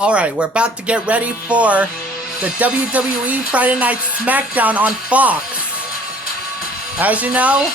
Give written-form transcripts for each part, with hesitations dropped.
Alright, we're about to get ready for the WWE Friday Night SmackDown on Fox. As you know,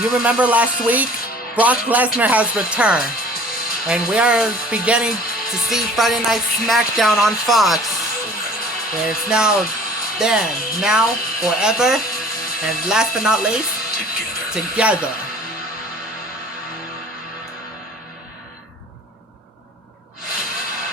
you remember last week, Brock Lesnar has returned. And we are beginning to see Friday Night SmackDown on Fox. And it's now, then, now, forever, and last but not least, together.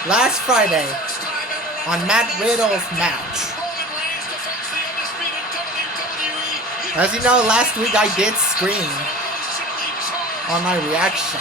Last Friday, on Matt Riddle's match. As you know, last week I did scream on my reaction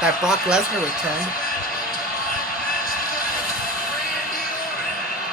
that Brock Lesnar returned.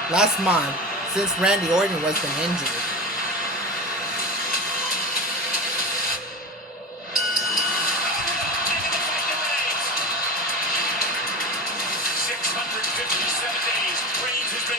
Last month, since Randy Orton was been injured.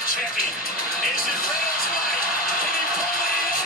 Champion. Is it Reigns' night? Can he pull it in?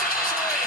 Century.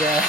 Yeah.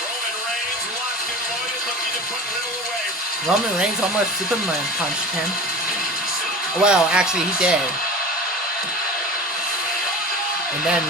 Roman Reigns locked and loaded, looking to put Riddle away. Roman Reigns almost Superman punched him. Well, actually, he did. And then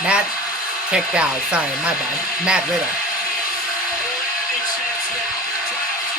Matt kicked out. Sorry, my bad. Matt Riddle.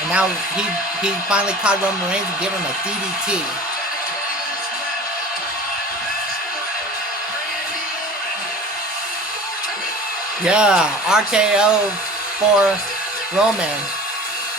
And now he finally caught Roman Reigns and gave him a DDT. Yeah, RKO for Roman.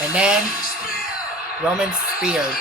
And then Roman speared.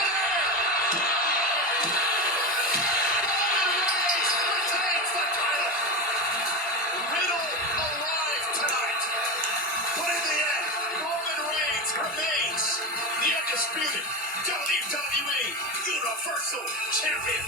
Undisputed WWE Universal Champion.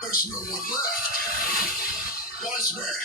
There's no one left. Wise man,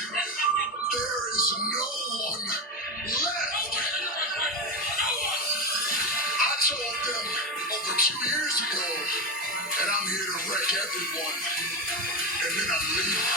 there is no one left. I told them over 2 years ago that I'm here to wreck everyone. And then I'm leaving.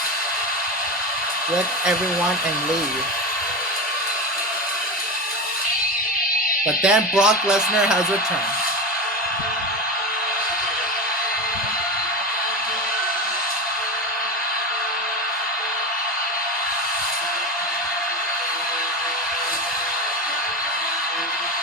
Wreck everyone and leave. But then Brock Lesnar has returned.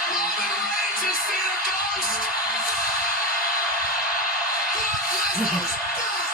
Roman Reigns has seen a ghost. Brock Lesnar's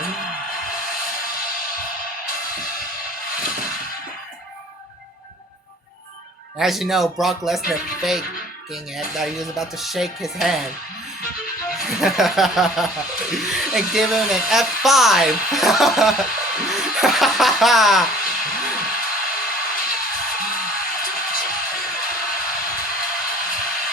back. As you know, Brock Lesnar faking it that he was about to shake his hand and give him an F5.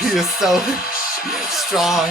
He is so strong.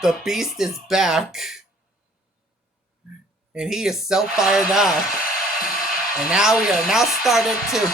The beast is back. And he is so fired up. And now we are now started to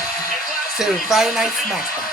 Friday Night SmackDown.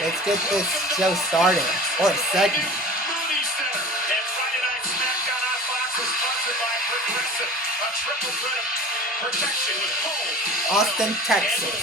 Let's get this show started. Or a segment. Austin, Texas.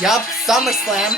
Yup, SummerSlam.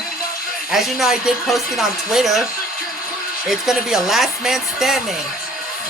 As you know, I did post it on Twitter. It's going to be a last man standing.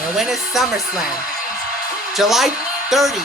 And when is SummerSlam? July 30.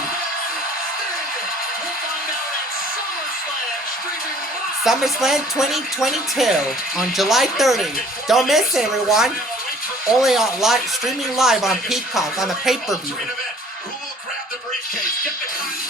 SummerSlam 2022 on July 30. Don't miss it, everyone. Only on streaming live on Peacock on the pay-per-view.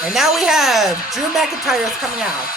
And now we have Drew McIntyre is coming out.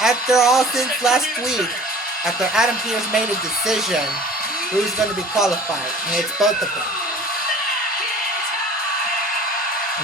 After all, since last week, after Adam Pearce made a decision who's going to be qualified, and it's both of them.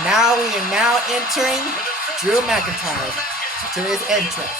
Now we are now entering Drew McIntyre to his entrance.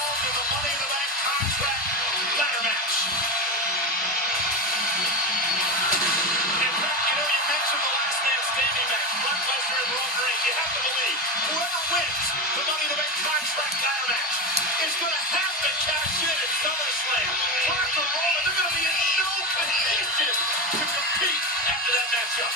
cash in at SummerSlam. Rock and roll, they're going to be in no condition to compete after that matchup.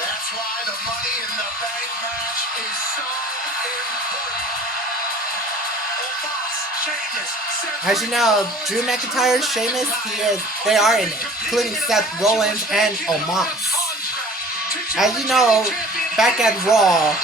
That's why the Money in the Bank match is so important. As you know, Drew McIntyre, Sheamus, they are in it, including Seth Rollins and Omos. As you know, back at Raw,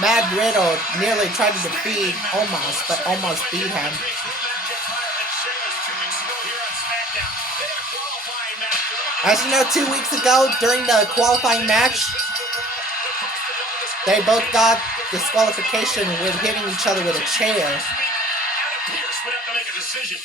Matt Riddle nearly tried to defeat Omos, but Omos beat him. As you know, 2 weeks ago, during the qualifying match, they both got disqualification with hitting each other with a chair. Pearce would have to make a decision.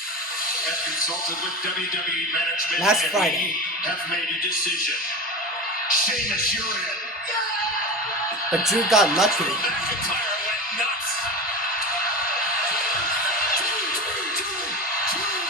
Have consulted with WWE management. Last Friday. Have made a decision. Sheamus, you're in. But Drew got lucky. Drew McIntyre went nuts. Drew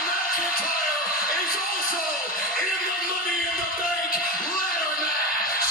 McIntyre is also in the Money in the Bank ladder match.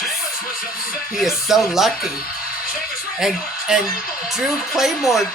Sheamus was upset. He is so lucky. And Drew Claymore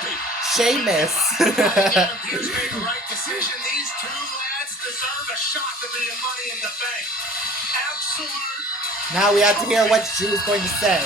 Sheamus. Pearce made the right decision. These two lads deserve a shot to be in Money in the Bank. Absolute. Now we have to hear what Drew is going to say.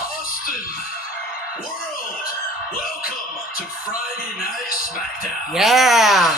Austin, world, welcome to Friday Night SmackDown. Yeah!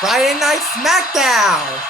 Friday Night SmackDown!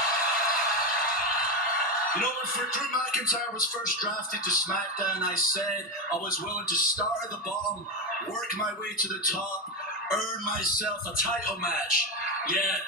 You know, when Drew McIntyre was first drafted to SmackDown, I said I was willing to start at the bottom, work my way to the top, earn myself a title match. Yet,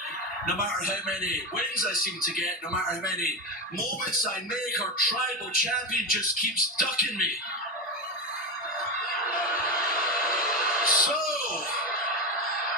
no matter how many wins I seem to get, no matter how many moments I make, our tribal champion just keeps ducking me. So,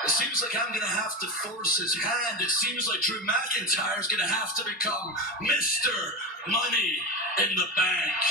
it seems like I'm going to have to force his hand. It seems like Drew McIntyre is going to have to become Mr. Money in the Bank.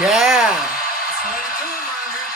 Yeah! That's what I'm doing around here.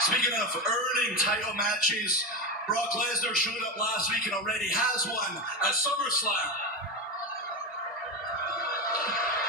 Speaking of earning title matches, Brock Lesnar showed up last week and already has one at SummerSlam.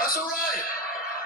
That's all right.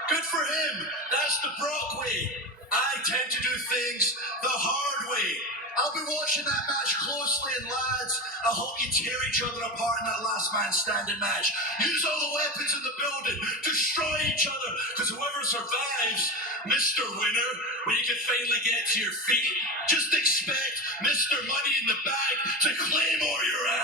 Good for him. That's the Brock way. I tend to do things the hard way. I'll be watching that match closely, and lads, I hope you tear each other apart in that last man standing match. Use all the weapons in the building. Destroy each other, because whoever survives, Mr. Winner, when you can finally get to your feet, just expect Mr. Money in the Bank to claymore your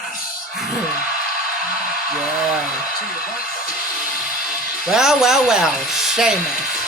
ass. Yeah. Well, Sheamus.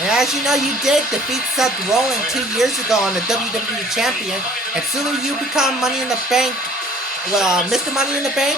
And as you know, you did defeat Seth Rollins 2 years ago on the WWE Champion. And soon as you become Money in the Bank, well, Mr. Money in the Bank,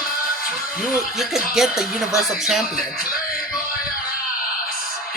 you could get the Universal Champion. Get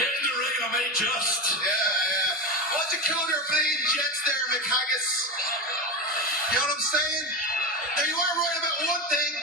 in the ring and I may just. Yeah. What's your counter bleeding jets there, McHaggis? You know what I'm saying? Now, you are right about one thing.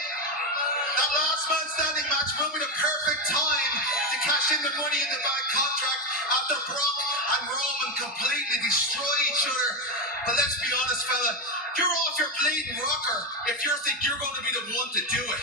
That last man standing match will be the perfect time to cash in the Money in the Bank contract after Brock and Roman completely destroy each other. But let's be honest, fella, you're off your bleeding rocker if you think you're going to be the one to do it.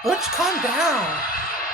Butch, calm down.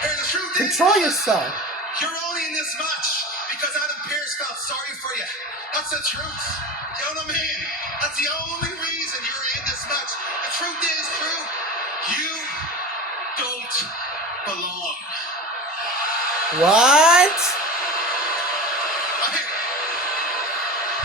Here, the truth Control is, yourself. You're only in this match because Adam Pearce felt sorry for you. That's the truth. You know what I mean? That's the only reason you're in this match. The truth is, Drew, you don't belong. What?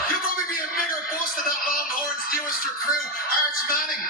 You'll probably be a bigger bust than that Longhorns Dewster crew, Arch Manning.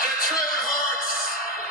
The truth hurts.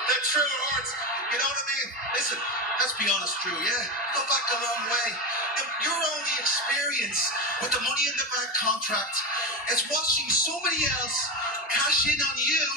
The truth hurts. You know what I mean? Listen, let's be honest, Drew, yeah? Go back a long way. Your only experience with the Money in the Bank contract is watching somebody else cash in on you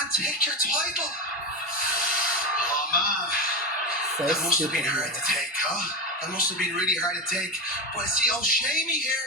and take your title. Oh, man. That must have been hard to take, huh? That must have been really hard to take. But see, Shamey here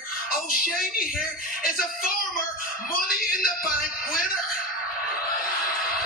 is a former Money in the Bank winner.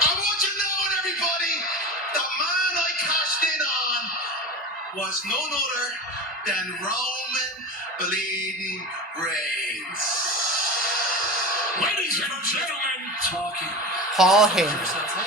I want you to know, everybody, the man I cashed in on was none other than Roman bleeding Reigns. Ladies and gentlemen, talking. Paul Heyman.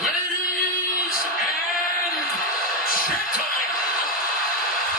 Ladies and gentlemen,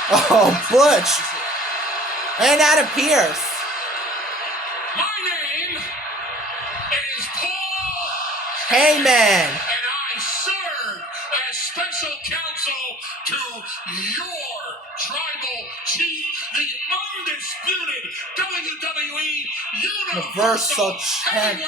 Oh, Butch. And Adam Pearce. My name is Paul Heyman. and I serve as special counsel to your tribal chief, the undisputed WWE Universal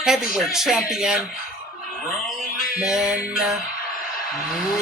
Heavyweight Champion, Roman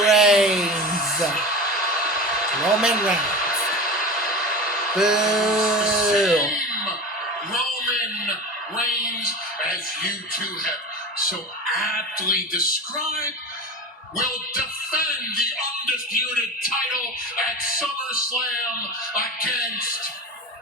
Reigns. Roman Reigns. Boo. Roman Reigns, as you two have so aptly described, will defend the undisputed title at SummerSlam against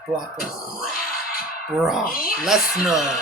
Brock Lesnar.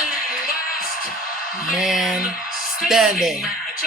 in a last Man standing match. A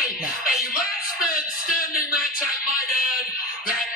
last man standing match, I might add, that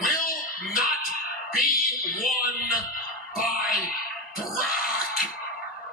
will not be won by Brock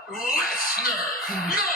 Lesnar. No,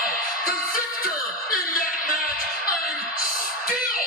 the victor in that match and still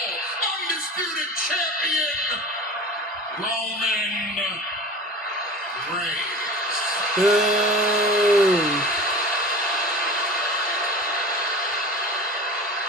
undisputed champion, Roman Reigns. Boo.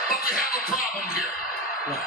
But we have a problem here. What?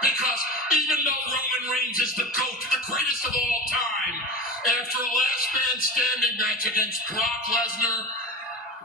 Because even though Roman Reigns is the GOAT, the greatest of all time, after a last man standing match against Brock Lesnar,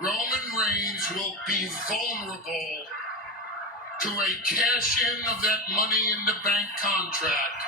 Roman Reigns will be vulnerable to a cash-in of that Money in the Bank contract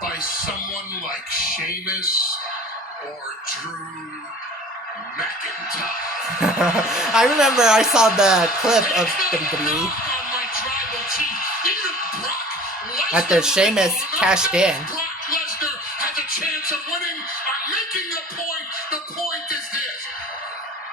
by someone like Sheamus or Drew McIntyre. I remember I saw the clip of WWE after Sheamus cashed in. Brock Lesnar has a chance of winning. I'm making a point. The point is this.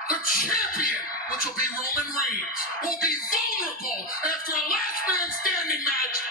The champion, which will be Roman Reigns, will be vulnerable after a last man standing match.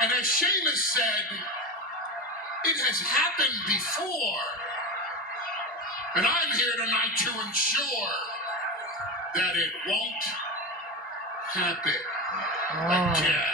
And as Sheamus said, it has happened before. And I'm here tonight to ensure that it won't happen again.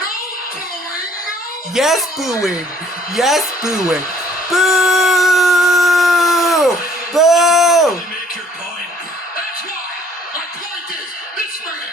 No booing, no. Yes, booing. Yes, booing. Boo! Boo! Make your point. That's why. My point is, this man,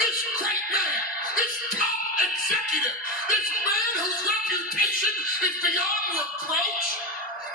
this great man, this top executive, this man whose reputation is beyond reproach,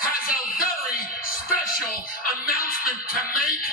has a very special announcement to make.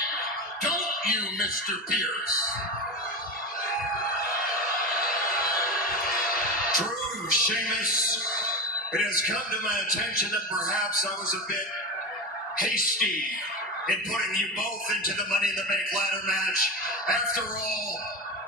Don't you, Mr. Pearce? True, Sheamus. It has come to my attention that perhaps I was a bit hasty in putting you both into the Money in the Bank ladder match. After all,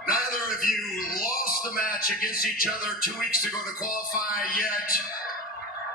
neither of you lost the match against each other 2 weeks ago to qualify, yet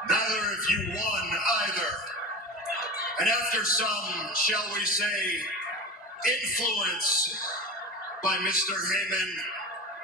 neither of you won either. And after some, shall we say, influence by Mr. Heyman,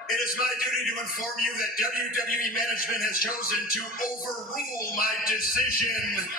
it is my duty to inform you that WWE management has chosen to overrule my decision.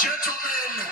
Gentlemen,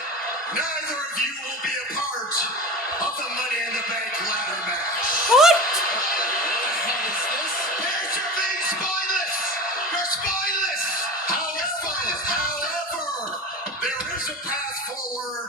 neither of you will be a part of the Money in the Bank ladder match. What? Pearce, you're being spineless. You're spineless. However, there is a path forward.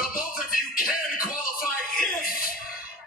The both of you can qualify if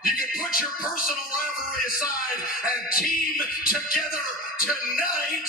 you can put your personal rivalry aside and team together tonight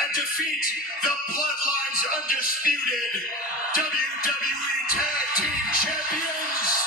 and defeat the Bloodline's undisputed WWE Tag Team Champions,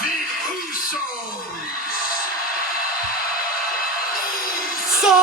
the Usos. So,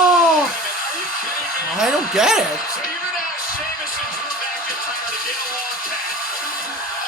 I don't get it. So you're going to ask Sheamus and Drew McIntyre to get along tag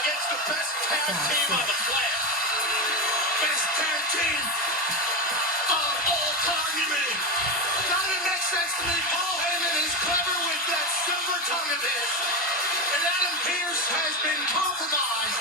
against the best tag team on the planet. Best tag team of all time, you mean? None of it makes sense to me. Paul Heyman is clever with that silver tongue of his. And Adam Pearce has been compromised.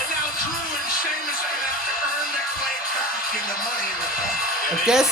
And now Drew and Sheamus are going to have to earn their way back in the Money in the Bank. I guess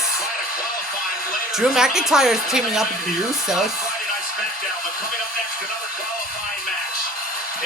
Drew McIntyre is teaming up with the Usos. Friday Night SmackDown, but coming up next, another qualifying match.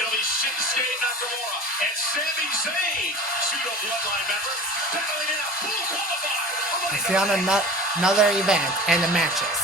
It'll be Shinsuke Nakamura and Sami Zayn pseudo-bloodline member battling it out, full qualified. I see on another event and the matches.